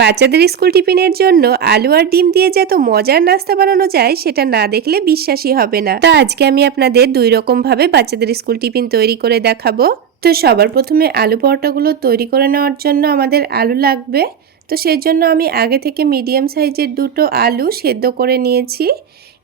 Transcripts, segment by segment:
বাচ্চাদের স্কুল টিফিনের জন্য আলু আর ডিম দিয়ে যে এত মজার নাস্তা বানানো যায় সেটা না দেখলে বিশ্বাসই হবে না। তো আজকে আমি আপনাদের দুই রকম ভাবে বাচ্চাদের স্কুল টিফিন তৈরি করে দেখাবো। তো সবার প্রথমে আলু পরোটাগুলো তৈরি করে নেওয়ার জন্য আমাদের আলু লাগবে। তো সেই জন্য আমি আগে থেকে মিডিয়াম সাইজের দুটো আলু সেদ্ধ করে নিয়েছি।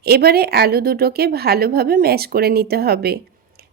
এবারে আলু দুটোকে ভালোভাবে ম্যাশ করে নিতে হবে।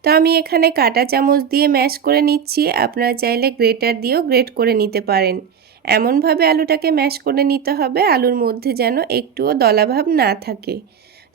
তো আমি এখানে কাঁটা চামচ দিয়ে ম্যাশ করে নিচ্ছি, আপনারা চাইলে গ্রেটার দিয়েও গ্রেট করে নিতে পারেন। এমনভাবে আলুটাকে ম্যাশ করে নিতে হবে আলুর মধ্যে যেন একটুও দলাভাব না থাকে।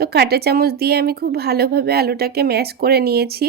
তো কাঁটা চামচ দিয়ে আমি খুব ভালোভাবে আলুটাকে ম্যাশ করে নিয়েছি।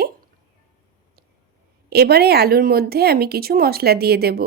এবারে আলুর মধ্যে আমি কিছু মশলা দিয়ে দেব।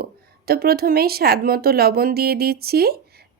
তো প্রথমেই স্বাদ মতো লবণ দিয়ে দিচ্ছি,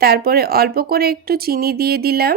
তারপরে অল্প করে একটু চিনি দিয়ে দিলাম,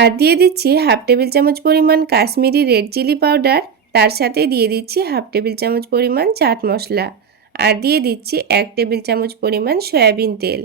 আর দিয়ে দিচ্ছি হাফ টেবিল চামচ পরিমাণ কাশ্মীরি রেড চিলি পাউডার। তার সাথে দিয়ে দিচ্ছি হাফ টেবিল চামচ পরিমাণ চাট মশলা, আর দিয়ে দিচ্ছি 1 টেবিল চামচ পরিমাণ সয়াবিন তেল।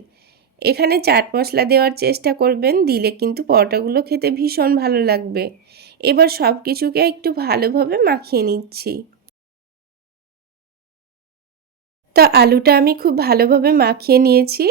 এখানে চাট মশলা দেওয়ার চেষ্টা করবেন, দিলে কিন্তু পরোটাগুলো খেতে ভীষণ ভালো লাগবে। এবার সব কিছুকে একটু ভালোভাবে মাখিয়ে নিচ্ছি। তো আলুটা আমি খুব ভালোভাবে মাখিয়ে নিয়েছি।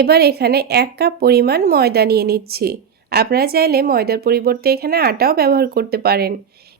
এবার এখানে 1 কাপ পরিমাণ ময়দা নিয়ে নিচ্ছি। আপনারা চাইলে ময়দার পরিবর্তে এখানে আটাও ব্যবহার করতে পারেন।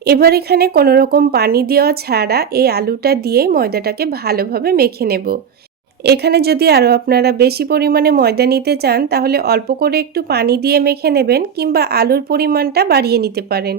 এবার এখানে কোনো রকম পানি দেওয়া ছাড়া এই আলুটা দিয়েই ময়দাটাকে ভালোভাবে মেখে নেব। এখানে যদি আরও আপনারা বেশি পরিমাণে ময়দা নিতে চান তাহলে অল্প করে একটু পানি দিয়ে মেখে নেবেন, কিংবা আলুর পরিমাণটা বাড়িয়ে নিতে পারেন।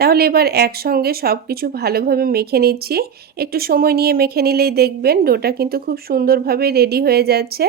তাহলে এবার একসঙ্গে সব কিছু ভালোভাবে মেখে নিচ্ছি। একটু সময় নিয়ে মেখে নিলেই দেখবেন ডোটা কিন্তু খুব সুন্দরভাবে রেডি হয়ে যাচ্ছে।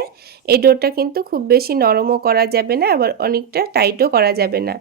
এই ডোটা কিন্তু খুব বেশি নরমও করা যাবে না, আবার অনেকটা টাইটও করা যাবে না।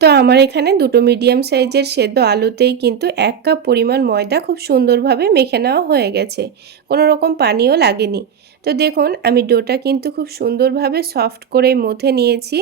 তো আমার এখানে দুটো মিডিয়াম সাইজের সেদ্ধ আলুতেই কিন্তু 1 কাপ পরিমাণ ময়দা খুব সুন্দরভাবে মেখে নেওয়া হয়ে গেছে, কোনো রকম পানিও লাগেনি। তো দেখুন আমি ডোটা কিন্তু খুব সুন্দরভাবে সফট করে মথে নিয়েছি।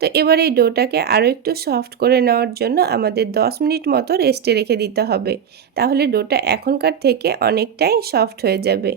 তো এবার এই ডোটাকে আরও একটু সফট করে নেওয়ার জন্য আমাদের 10 মিনিট মতো রেস্টে রেখে দিতে হবে, তাহলে ডোটা এখনকার থেকে অনেকটাই সফট হয়ে যাবে।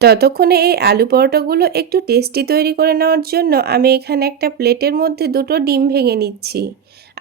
ততক্ষণে এই আলু পরোটাগুলো একটু টেস্টি তৈরি করে নেওয়ার জন্য আমি এখানে একটা প্লেটের মধ্যে দুটো ডিম ভেঙে নিচ্ছি।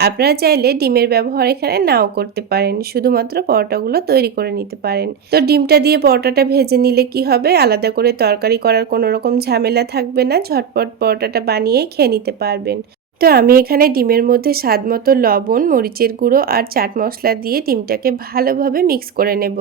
আপনারা চাইলে ডিমের ব্যবহার এখানে নাও করতে পারেন, শুধুমাত্র পরোটাগুলো তৈরি করে নিতে পারেন। তো ডিমটা দিয়ে পরোটাটা ভেজে নিলে কি হবে, আলাদা করে তরকারি করার কোনো রকম ঝামেলা থাকবে না, ঝটপট পরোটাটা বানিয়েই খেয়ে নিতে পারবেন। তো আমি এখানে ডিমের মধ্যে স্বাদ মতো লবণ, মরিচের গুঁড়ো আর চাট মশলা দিয়ে ডিমটাকে ভালোভাবে মিক্স করে নেব।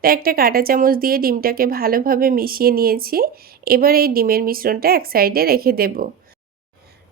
তো একটা কাঁটা চামচ দিয়ে ডিমটাকে ভালোভাবে মিশিয়ে নিয়েছি। এবার এই ডিমের মিশ্রণটা এক সাইডে রেখে দেব।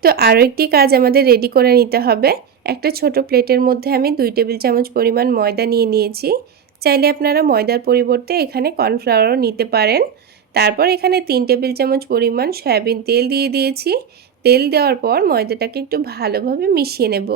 তো আরও একটি কাজ আমাদের রেডি করে নিতে হবে। একটা ছোট প্লেটের মধ্যে আমি 2 টেবিল চামচ পরিমাণ ময়দা নিয়ে নিয়েছি। চাইলে আপনারা ময়দার পরিবর্তে এখানে কর্নফ্লাওয়ারও নিতে পারেন। তারপর এখানে 3 টেবিল চামচ পরিমাণ সয়াবিন তেল দিয়ে দিয়েছি। তেল দেওয়ার পর ময়দাটাকে একটু ভালোভাবে মিশিয়ে নেব।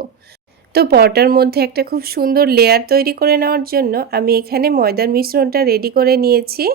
তো পরোটার মধ্যে একটা খুব সুন্দর লেয়ার তৈরি করে নেওয়ার জন্য আমি এখানে ময়দার মিশ্রণটা রেডি করে নিয়েছি।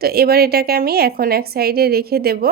তো এবার এটাকে আমি এখন এক সাইডে রেখে দেব।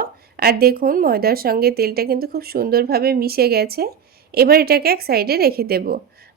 আর দেখুন ময়দার সঙ্গে তেলটা কিন্তু খুব সুন্দরভাবে মিশে গেছে। এবার এটাকে এক সাইডে রেখে দেব।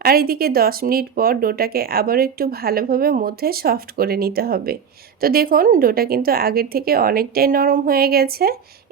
আর এদিকে 10 মিনিট পর ডোটাকে আবারও একটু ভালোভাবে মধ্যে সফট করে নিতে হবে। তো দেখুন ডোটা কিন্তু আগের থেকে অনেকটাই নরম হয়ে গেছে।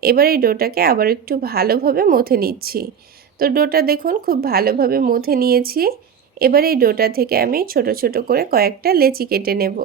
এবার এই ডোটাকে আবার একটু ভালোভাবে মথে নিচ্ছি। তো ডোটা দেখুন খুব ভালোভাবে মথে নিয়েছি। এবার এই ডোটা থেকে আমি ছোট ছোট করে কয়েকটা লেচি কেটে নেব।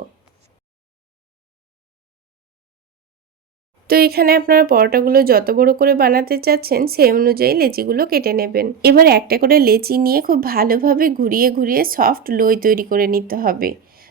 তো এখানে আপনারা পরোটাগুলো যত বড় করে বানাতে চাচ্ছেন সেই অনুযায়ী লেচিগুলো কেটে নেবেন। এবার একটা করে লেচি নিয়ে খুব ভালোভাবে ঘুরিয়ে ঘুরিয়ে সফট লই তৈরি করে নিতে হবে।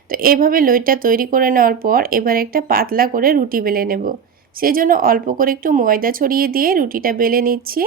তো এইভাবে লইটা তৈরি করে নেওয়ার পর এবার একটা পাতলা করে রুটি বেলে নেব। সেই জন্য অল্প করে একটু ময়দা ছড়িয়ে দিয়ে রুটিটা বেলে নিচ্ছি।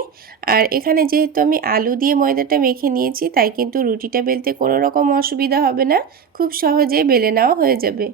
আর এখানে যেহেতু আমি আলু দিয়ে ময়দাটা মেখে নিয়েছি, তাই কিন্তু রুটিটা বেলতে কোনো রকম অসুবিধা হবে না, খুব সহজেই বেলে নেওয়া হয়ে যাবে।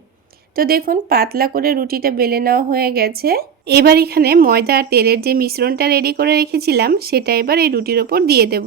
তো দেখুন পাতলা করে রুটিটা বেলে নেওয়া হয়ে গেছে। এবার এখানে ময়দা আর তেলের যে মিশ্রণটা রেডি করে রেখেছিলাম সেটা এবার এই রুটির ওপর দিয়ে দেব।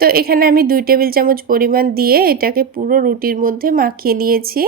তো এখানে আমি 2 টেবিল চামচ পরিমাণ দিয়ে এটাকে পুরো রুটির মধ্যে মাখিয়ে নিয়েছি।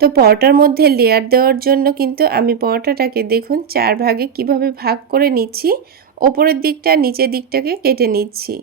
তো পরোটার মধ্যে লেয়ার দেওয়ার জন্য কিন্তু আমি পরোটাটাকে দেখুন 4 ভাগে কিভাবে ভাগ করে নিচ্ছি। ওপরের দিকটা নিচের দিকটাকে কেটে নিচ্ছি।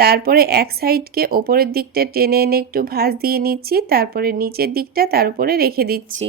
তারপরে এক সাইডকে ওপরের দিকটা টেনে এনে একটু ভাঁজ দিয়ে নিচ্ছি, তারপরে নিচের দিকটা তার উপরে রেখে দিচ্ছি।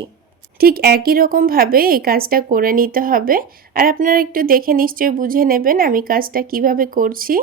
ঠিক একই রকমভাবে এই কাজটা করে নিতে হবে। আর আপনারা একটু দেখে নিশ্চয়ই বুঝে নেবেন আমি কাজটা কিভাবে করছি।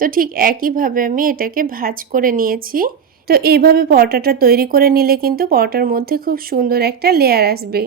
তো ঠিক একইভাবে আমি এটাকে ভাঁজ করে নিয়েছি। তো এইভাবে পরোটাটা তৈরি করে নিলে কিন্তু পরোটার মধ্যে খুব সুন্দর একটা লেয়ার আসবে।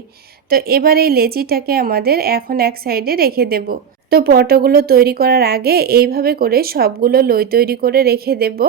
তো এবার এই লেচিটাকে আমাদের এখন এক সাইডে রেখে দেব। তো পরোটাগুলো তৈরি করার আগে এইভাবে করে সবগুলো লই তৈরি করে রেখে দেব।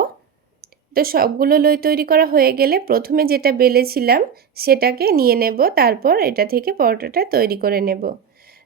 তো সবগুলো লই তৈরি করা হয়ে গেলে প্রথমে যেটা বেলেছিলাম সেটাকে নিয়ে নেব, তারপর এটা থেকে পরোটাটা তৈরি করে নেব।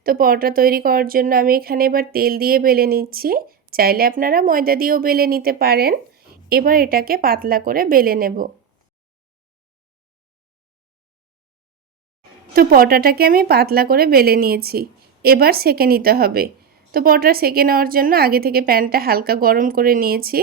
তো পরোটা তৈরি করার জন্য আমি এখানে এবার তেল দিয়ে বেলে নিচ্ছি। চাইলে আপনারা ময়দা দিয়েও বেলে নিতে পারেন। এবার এটাকে পাতলা করে বেলে নেব। তো পরোটাটাকে আমি পাতলা করে বেলে নিয়েছি। এবার সেঁকে নিতে হবে। তো পরোটা সেঁকে নেওয়ার জন্য আগে থেকে প্যানটা হালকা গরম করে নিয়েছি।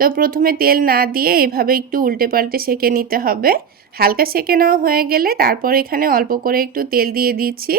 তো প্রথমে তেল না দিয়ে এভাবে একটু উল্টে পাল্টে সেঁকে নিতে হবে। হালকা সেঁকে নেওয়া হয়ে গেলে তারপর এখানে অল্প করে একটু তেল দিয়ে দিচ্ছি।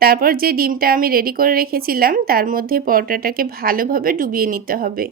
তারপর যে ডিমটা আমি রেডি করে রেখেছিলাম তার মধ্যে পরোটাটাকে ভালোভাবে ডুবিয়ে নিতে হবে।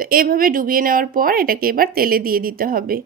তো এভাবে ডুবিয়ে নেওয়ার পর এটাকে এবার তেলে দিয়ে দিতে হবে।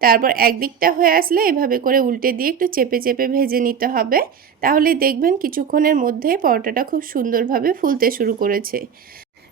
তারপর একদিকটা হয়ে আসলে এভাবে করে উল্টে দিয়ে একটু চেপে চেপে ভেজে নিতে হবে। তাহলে দেখবেন কিছুক্ষণের মধ্যে পরোটাটা খুব সুন্দরভাবে ফুলতে শুরু করেছে।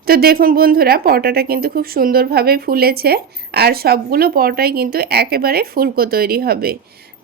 তো দেখুন বন্ধুরা, পরোটাটা কিন্তু খুব সুন্দরভাবে ফুলেছে আর সবগুলো পরোটাই কিন্তু একেবারে ফুলকো তৈরি হবে।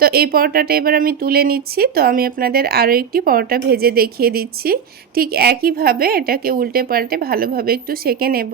তো এই পরোটাটা এবার আমি তুলে নিচ্ছি। তো আমি আপনাদের আরও একটি পরোটা ভেজে দেখিয়ে দিচ্ছি। ঠিক একইভাবে এটাকে উল্টে পাল্টে ভালোভাবে একটু সেঁকে নেব।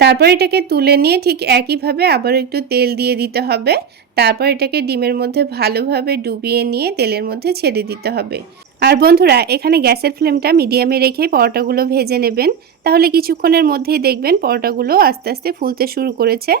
তারপর এটাকে তুলে নিয়ে ঠিক একইভাবে আবারও একটু তেল দিয়ে দিতে হবে। তারপর এটাকে ডিমের মধ্যে ভালোভাবে ডুবিয়ে নিয়ে তেলের মধ্যে ছেড়ে দিতে হবে। আর বন্ধুরা, এখানে গ্যাসের ফ্লেমটা মিডিয়ামে রেখে পরোটাগুলো ভেজে নেবেন। তাহলে কিছুক্ষণের মধ্যেই দেখবেন পরোটাগুলো আস্তে আস্তে ফুলতে শুরু করেছে।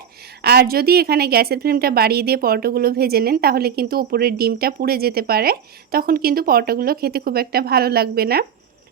আর যদি এখানে গ্যাসের ফ্লেমটা বাড়িয়ে দিয়ে পরোটাগুলো ভেজে নেন তাহলে কিন্তু ওপরের ডিমটা পুড়ে যেতে পারে। তখন কিন্তু পরোটাগুলো খেতে খুব একটা ভালো লাগবে না।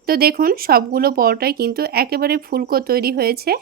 তো দেখুন সবগুলো পরোটাই কিন্তু একেবারে ফুলকো তৈরি হয়েছে।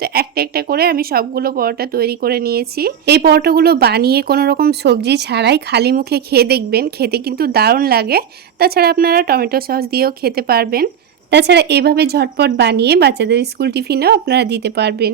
তো একটা একটা করে আমি সবগুলো পরোটা তৈরি করে নিয়েছি। এই পরোটাগুলো বানিয়ে কোনো রকম সবজি ছাড়াই খালি মুখে খেয়ে দেখবেন, খেতে কিন্তু দারুণ লাগে। তাছাড়া আপনারা টমেটো সস দিয়েও খেতে পারবেন। তাছাড়া এভাবে ঝটপট বানিয়ে বাচ্চাদের স্কুল টিফিনেও আপনারা দিতে পারবেন।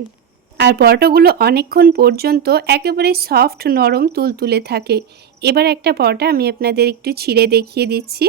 আর পরোটাগুলো অনেকক্ষণ পর্যন্ত একেবারে সফট নরম তুলতুলে থাকে। এবার একটা পরোটা আমি আপনাদের একটু ছিঁড়ে দেখিয়ে দিচ্ছি।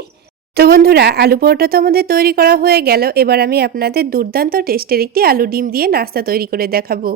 তো বন্ধুরা, আলু পরোটা তো আমাদের তৈরি করা হয়ে গেল। এবার আমি আপনাদের দুর্দান্ত টেস্টের একটি আলু ডিম দিয়ে নাস্তা তৈরি করে দেখাবো।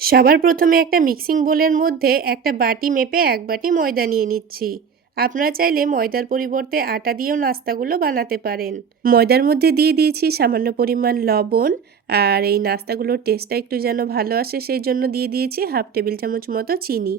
সবার প্রথমে একটা মিক্সিং বোলের মধ্যে একটা বাটি মেপে 1 বাটি ময়দা নিয়ে নিচ্ছি। আপনারা চাইলে ময়দার পরিবর্তে আটা দিয়েও নাস্তাগুলো বানাতে পারেন। ময়দার মধ্যে দিয়ে দিয়েছি সামান্য পরিমাণ লবণ। আর এই নাস্তাগুলোর টেস্টটা একটু যেন ভালো আসে সেই জন্য দিয়ে দিয়েছি 1/2 টেবিল চামচ মতো চিনি।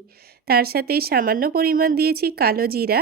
তার সাথেই সামান্য পরিমাণ দিয়েছি কালো জিরা।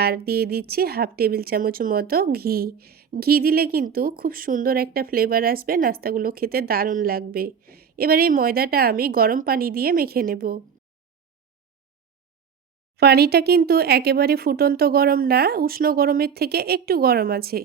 আর দিয়ে দিচ্ছি 1/2 টেবিল চামচ মতো ঘি। ঘি দিলে কিন্তু খুব সুন্দর একটা ফ্লেভার আসবে, নাস্তাগুলো খেতে দারুণ লাগবে। এবার এই ময়দাটা আমি গরম পানি দিয়ে মেখে নেব। পানিটা কিন্তু একেবারে ফুটন্ত গরম না, উষ্ণ গরমের থেকে একটু গরম আছে।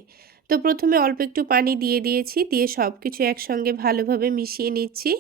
তো প্রথমে অল্প একটু পানি দিয়ে দিয়েছি, দিয়ে সব কিছু একসঙ্গে ভালোভাবে মিশিয়ে নিচ্ছি।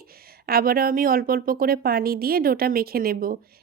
আবারও আমি অল্প অল্প করে পানি দিয়ে ডোটা মেখে নেব।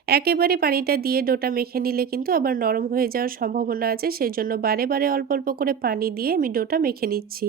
একেবারে পানিটা দিয়ে ডোটা মেখে নিলে কিন্তু আবার নরম হয়ে যাওয়ার সম্ভাবনা আছে, সেজন্য বারে বারে অল্প অল্প করে পানি দিয়ে আমি ডোটা মেখে নিচ্ছি।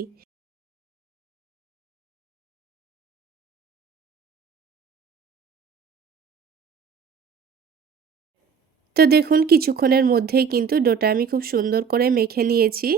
তো দেখুন কিছুক্ষণের মধ্যেই কিন্তু ডোটা আমি খুব সুন্দর করে মেখে নিয়েছি।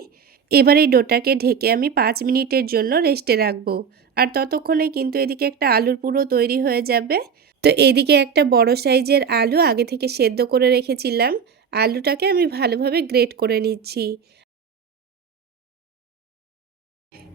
এবার এই ডোটাকে ঢেকে আমি 5 মিনিটের জন্য রেস্টে রাখবো। আর ততক্ষণে কিন্তু এদিকে একটা আলুর পুরো তৈরি হয়ে যাবে। তো এদিকে একটা বড় সাইজের আলু আগে থেকে সেদ্ধ করে রেখেছিলাম। আলুটাকে আমি ভালোভাবে গ্রেট করে নিচ্ছি।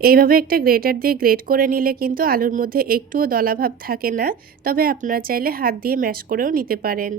এইভাবে একটা গ্রেটার দিয়ে গ্রেট করে নিলে কিন্তু আলুর মধ্যে একটুও দলাভাব থাকে না। তবে আপনারা চাইলে হাত দিয়ে ম্যাশ করেও নিতে পারেন।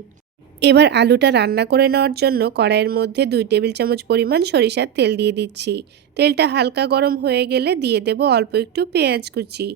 এবার আলুটা রান্না করে নেওয়ার জন্য কড়াইয়ের মধ্যে 2 টেবিল চামচ পরিমাণ সরিষার তেল দিয়ে দিচ্ছি। তেলটা হালকা গরম হয়ে গেলে দিয়ে দেব অল্প একটু পেঁয়াজ কুচি।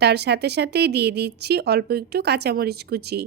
তার সাথে সাথেই দিয়ে দিচ্ছি অল্প একটু কাঁচামরিচ কুচি।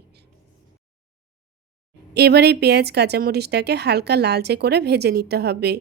এবার এই পেঁয়াজ কাঁচামরিচটাকে হালকা লালচে করে ভেজে নিতে হবে।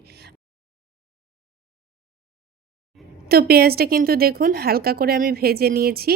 তো পেঁয়াজটা কিন্তু দেখুন হালকা করে আমি ভেজে নিয়েছি।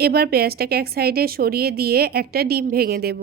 এবার পেঁয়াজটাকে এক সাইডে সরিয়ে দিয়ে একটা ডিম ভেঙে দেব।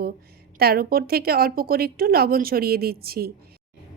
তার উপর থেকে অল্প করে একটু লবণ ছড়িয়ে দিচ্ছি।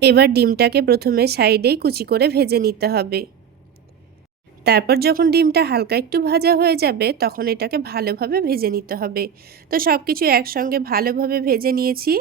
এবার ডিমটাকে প্রথমে সাইডেই কুচি করে ভেজে নিতে হবে। তারপর যখন ডিমটা হালকা একটু ভাজা হয়ে যাবে তখন এটাকে ভালোভাবে ভেজে নিতে হবে। তো সব কিছু একসঙ্গে ভালোভাবে ভেজে নিয়েছি।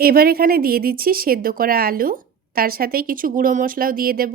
এবার এখানে দিয়ে দিচ্ছি সেদ্ধ করা আলু। তার সাথে কিছু গুঁড়ো মশলাও দিয়ে দেব।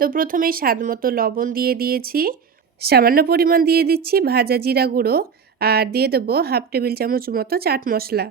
তো প্রথমেই স্বাদ মতো লবণ দিয়ে দিয়েছি। সামান্য পরিমাণ দিয়ে দিচ্ছি ভাজা জিরা গুঁড়ো। আর দিয়ে দেবো 1/2 টেবিল চামচ মতো চাট মশলা।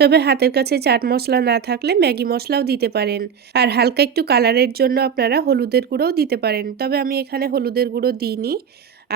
তবে হাতের কাছে চাট মশলা না থাকলে ম্যাগি মশলাও দিতে পারেন। আর হালকা একটু কালারের জন্য আপনারা হলুদের গুঁড়োও দিতে পারেন, তবে আমি এখানে হলুদের গুঁড়ো দিইনি।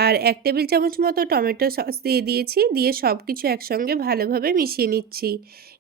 আর 1 টেবিল চামচ মতো টমেটো সস দিয়ে দিয়েছি, দিয়ে সব কিছু একসঙ্গে ভালোভাবে মিশিয়ে নিচ্ছি।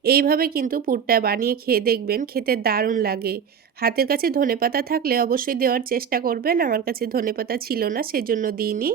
এইভাবে কিন্তু পুরটা বানিয়ে খেয়ে দেখবেন, খেতে দারুণ লাগে। হাতের কাছে ধনেপাতা থাকলে অবশ্যই দেওয়ার চেষ্টা করবেন, আমার কাছে ধনেপাতা ছিল না সেজন্য দিইনি।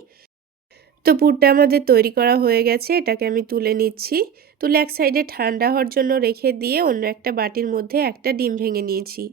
তো পুরটা আমাদের তৈরি করা হয়ে গেছে, এটাকে আমি তুলে নিচ্ছি। তুলে এক সাইডে ঠান্ডা হওয়ার জন্য রেখে দিয়ে অন্য একটা বাটির মধ্যে একটা ডিম ভেঙে নিয়েছি।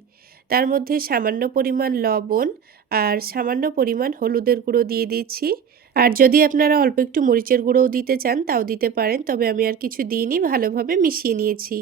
তার মধ্যে সামান্য পরিমাণ লবণ আর সামান্য পরিমাণ হলুদের গুঁড়ো দিয়ে দিচ্ছি। আর যদি আপনারা অল্প একটু মরিচের গুঁড়োও দিতে চান তাও দিতে পারেন, তবে আমি আর কিছু দিইনি, ভালোভাবে মিশিয়ে নিয়েছি।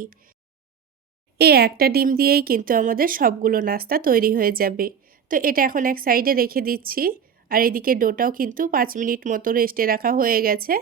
এই একটা ডিম দিয়েই কিন্তু আমাদের সবগুলো নাস্তা তৈরি হয়ে যাবে। তো এটা এখন এক সাইডে রেখে দিচ্ছি। আর এদিকে ডোটাও কিন্তু 5 মিনিট মতো রেস্টে রাখা হয়ে গেছে।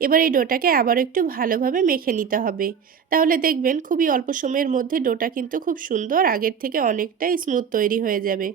এবার এই ডোটাকে আবার একটু ভালোভাবে মেখে নিতে হবে। তাহলে দেখবেন খুবই অল্প সময়ের মধ্যে ডোটা কিন্তু খুব সুন্দর আগের থেকে অনেকটাই স্মুথ তৈরি হয়ে যাবে।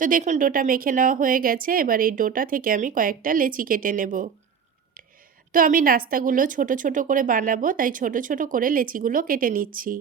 তো দেখুন ডোটা মেখে নেওয়া হয়ে গেছে। এবার এই ডোটা থেকে আমি কয়েকটা লেচি কেটে নেব। তো আমি নাস্তাগুলো ছোট ছোট করে বানাবো, তাই ছোট ছোট করে লেচিগুলো কেটে নিচ্ছি।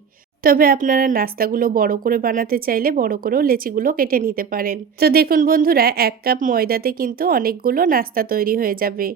তবে আপনারা নাস্তাগুলো বড় করে বানাতে চাইলে বড় করেও লেচিগুলো কেটে নিতে পারেন। তো দেখুন বন্ধুরা, 1 কাপ ময়দাতে কিন্তু অনেকগুলো নাস্তা তৈরি হয়ে যাবে।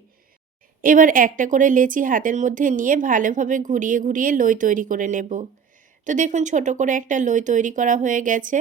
এবার একটা করে লেচি হাতের মধ্যে নিয়ে ভালোভাবে ঘুরিয়ে ঘুরিয়ে লই তৈরি করে নেব। তো দেখুন ছোট করে একটা লই তৈরি করা হয়ে গেছে।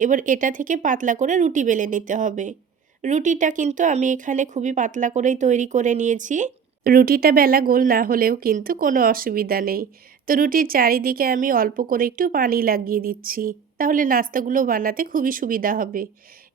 এবার এটা থেকে পাতলা করে রুটি বেলে নিতে হবে। রুটিটা কিন্তু আমি এখানে খুবই পাতলা করেই তৈরি করে নিয়েছি। রুটিটা বেলা গোল না হলেও কিন্তু কোনো অসুবিধা নেই। তো রুটির চারিদিকে আমি অল্প করে একটু পানি লাগিয়ে দিচ্ছি, তাহলে নাস্তাগুলো বানাতে খুবই সুবিধা হবে।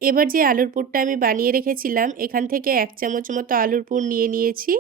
এবার যে আলুর পুরটা আমি বানিয়ে রেখেছিলাম, এখান থেকে 1 চামচ মতো আলুর পুর নিয়ে নিয়েছি।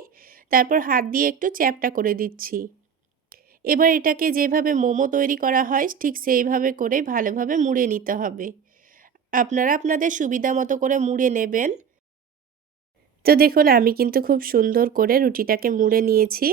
তারপর হাত দিয়ে একটু চ্যাপ্টা করে দিচ্ছি। এবার এটাকে যেভাবে মোমো তৈরি করা হয় ঠিক সেইভাবে করে ভালোভাবে মুড়ে নিতে হবে। আপনারা আপনাদের সুবিধা মতো করে মুড়ে নেবেন। তো দেখুন আমি কিন্তু খুব সুন্দর করে রুটিটাকে মুড়ে নিয়েছি।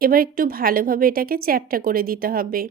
এবার একটু ভালোভাবে এটাকে চ্যাপ্টা করে দিতে হবে।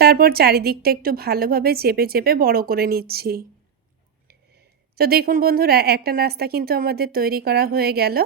তারপর চারিদিকটা একটু ভালোভাবে চেপে চেপে বড় করে নিচ্ছি। তো দেখুন বন্ধুরা, একটা নাস্তা কিন্তু আমাদের তৈরি করা হয়ে গেল।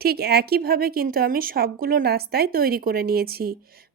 ঠিক একইভাবে কিন্তু আমি সবগুলো নাস্তাই তৈরি করে নিয়েছি।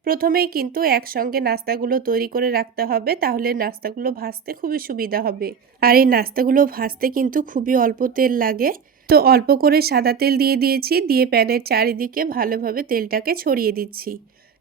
প্রথমেই কিন্তু একসঙ্গে নাস্তাগুলো তৈরি করে রাখতে হবে, তাহলে নাস্তাগুলো ভাজতে খুবই সুবিধা হবে। আর এই নাস্তাগুলো ভাজতে কিন্তু খুবই অল্প তেল লাগে। তো অল্প করে সাদা তেল দিয়ে দিয়েছি, দিয়ে প্যানের চারিদিকে ভালোভাবে তেলটাকে ছড়িয়ে দিচ্ছি।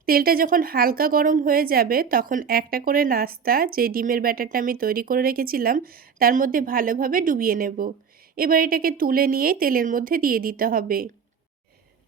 তেলটা যখন হালকা গরম হয়ে যাবে তখন একটা করে নাস্তা, যে ডিমের ব্যাটারটা আমি তৈরি করে রেখেছিলাম, তার মধ্যে ভালোভাবে ডুবিয়ে নেব। এবার এটাকে তুলে নিয়ে তেলের মধ্যে দিয়ে দিতে হবে।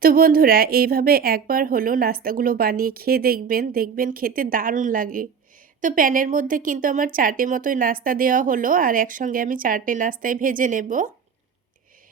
তো বন্ধুরা, এইভাবে একবার হলো নাস্তাগুলো বানিয়ে খেয়ে দেখবেন, দেখবেন খেতে দারুণ লাগে। তো প্যানের মধ্যে কিন্তু আমার 4টে মতোই নাস্তা দেওয়া হলো, আর একসঙ্গে আমি 4টে নাস্তায় ভেজে নেব।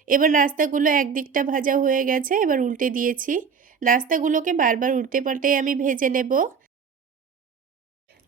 এবার নাস্তাগুলো একদিকটা ভাজা হয়ে গেছে, এবার উল্টে দিয়েছি। নাস্তাগুলোকে বারবার উল্টে পাল্টে আমি ভেজে নেব,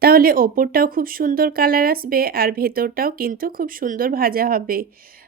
তাহলে ওপরটাও খুব সুন্দর কালার আসবে আর ভেতরটাও কিন্তু খুব সুন্দর ভাজা হবে।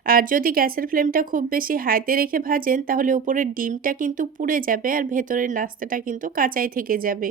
আর যদি গ্যাসের ফ্লেমটা খুব বেশি হাইতে রেখে ভাজেন তাহলে ওপরের ডিমটা কিন্তু পুড়ে যাবে আর ভেতরের নাস্তাটা কিন্তু কাঁচাই থেকে যাবে।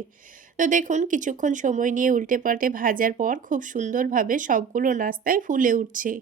তো দেখুন কিছুক্ষণ সময় নিয়ে উল্টে পাল্টে ভাজার পর খুব সুন্দরভাবে সবগুলো নাস্তায় ফুলে উঠছে।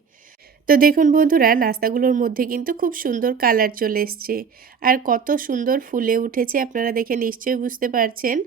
তো দেখুন বন্ধুরা, নাস্তাগুলোর মধ্যে কিন্তু খুব সুন্দর কালার চলে এসছে আর কত সুন্দর ফুলে উঠেছে আপনারা দেখে নিশ্চয়ই বুঝতে পারছেন।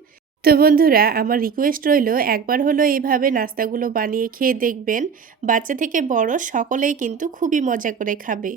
তো বন্ধুরা, আমার রিকোয়েস্ট রইল একবার হলো এইভাবে নাস্তাগুলো বানিয়ে খেয়ে দেখবেন। বাচ্চা থেকে বড় সকলেই কিন্তু খুবই মজা করে খাবে।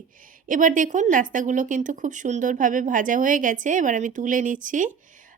এবার দেখুন নাস্তাগুলো কিন্তু খুব সুন্দরভাবে ভাজা হয়ে গেছে, এবার আমি তুলে নিচ্ছি।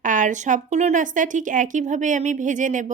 আর সবগুলো নাস্তা ঠিক একইভাবে আমি ভেজে নেব।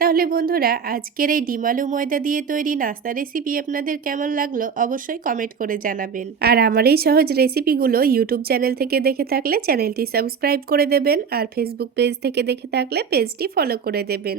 তাহলে বন্ধুরা, আজকের এই ডিম আলু ময়দা দিয়ে তৈরি নাস্তা রেসিপি আপনাদের কেমন লাগলো অবশ্যই কমেন্ট করে জানাবেন। আর আমার এই সহজ রেসিপিগুলো ইউটিউব চ্যানেল থেকে দেখে থাকলে চ্যানেলটি সাবস্ক্রাইব করে দেবেন, আর ফেসবুক পেজ থেকে দেখে থাকলে পেজটি ফলো করে দেবেন।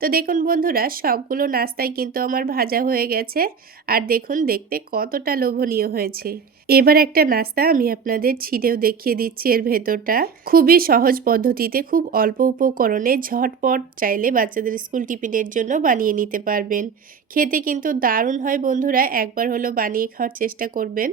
তো দেখুন বন্ধুরা, সবগুলো নাস্তাই কিন্তু আমার ভাজা হয়ে গেছে আর দেখুন দেখতে কতটা লোভনীয় হয়েছে। এবার একটা নাস্তা আমি আপনাদের ছিঁড়েও দেখিয়ে দিচ্ছি। এর ভেতরটা খুবই সহজ পদ্ধতিতে খুব অল্প উপকরণে ঝটপট চাইলে বাচ্চাদের স্কুল টিফিনের জন্য বানিয়ে নিতে পারবেন। খেতে কিন্তু দারুণ হয় বন্ধুরা, একবার হলো বানিয়ে খাওয়ার চেষ্টা করবেন।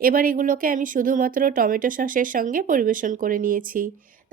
এবার এগুলোকে আমি শুধুমাত্র টমেটো সসের সঙ্গে পরিবেশন করে নিয়েছি।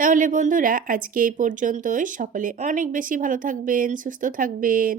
তাহলে বন্ধুরা, আজকে এই পর্যন্তই। সকলে অনেক বেশি ভালো থাকবেন, সুস্থ থাকবেন।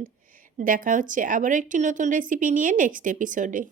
দেখা হচ্ছে আবারও একটি নতুন রেসিপি নিয়ে নেক্সট এপিসোডে।